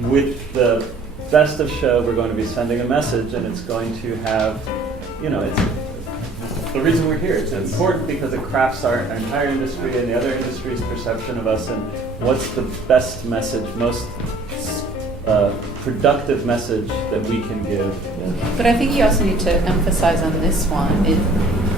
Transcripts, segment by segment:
with the best of show, we're going to be sending a message, and it's going to have, it's the reason we're here. It's important because it crafts our entire industry and the other industry's perception of us, and what's the best message, most productive message that we can give. But I think you also need to emphasize on this one,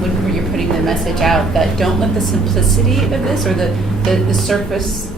when you're putting the message out, that don't let the simplicity of this, or the surface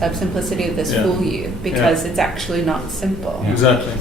of simplicity of this fool you, because it's actually not simple. Exactly.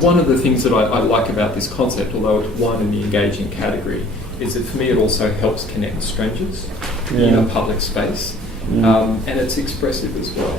One of the things that I like about this concept, although it's one in the engaging category, is that for me it also helps connect strangers in a public space, and it's expressive as well.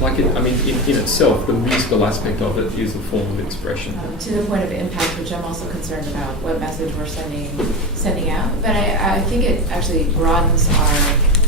In itself, the musical aspect of it is a form of expression. To the point of impact, which I'm also concerned about what message we're sending out, but I think it actually broadens our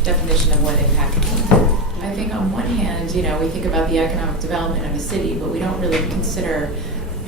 definition of what impact means. I think on one hand, we think about the economic development of a city, but we don't really consider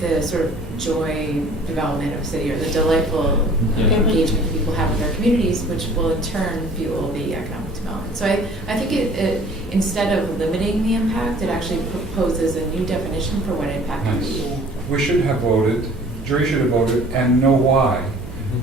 the sort of joy development of a city, or the delightful engagement that people have with their communities, which will in turn fuel the economic development. So I think it instead of limiting the impact, it actually proposes a new definition for what impact can be. We should have voted, jury should have voted, and know why.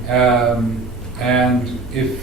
And if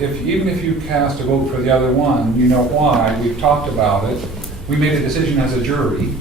even if you cast a vote for the other one, you know why. We've talked about it. We made a decision as a jury.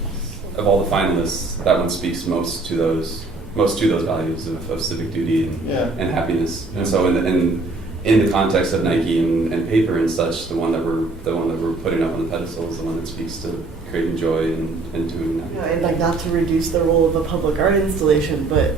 Of all the finalists, that one speaks most to those values of civic duty and happiness. And so in the context of Nike and paper and such, the one that we're putting up on the pedestal is the one that speaks to creating joy and doing that. And not to reduce the role of a public art installation, but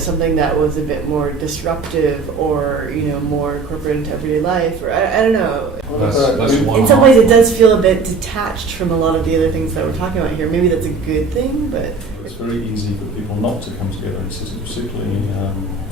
something that was a bit more disruptive, or more incorporated into everyday life, or I don't know. In some ways, it does feel a bit detached from a lot of the other things that we're talking about here. Maybe that's a good thing, but it's very easy for people not to come together in cities, particularly in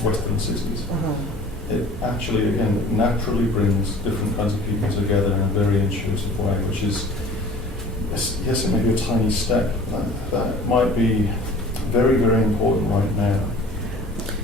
Western cities. It actually, again, naturally brings different kinds of people together in a very intuitive way, which is, yes, it may be a tiny step, but that might be very, very important right now.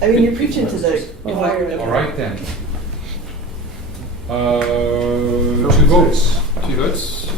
I mean, you're preaching to the environment. All right then. 2 votes. 2 votes.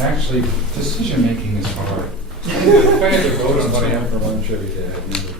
Actually, decision making is hard. If I had to vote on what I have for lunch every day, I'd never.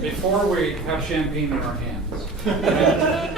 Before we have champagne in our hands.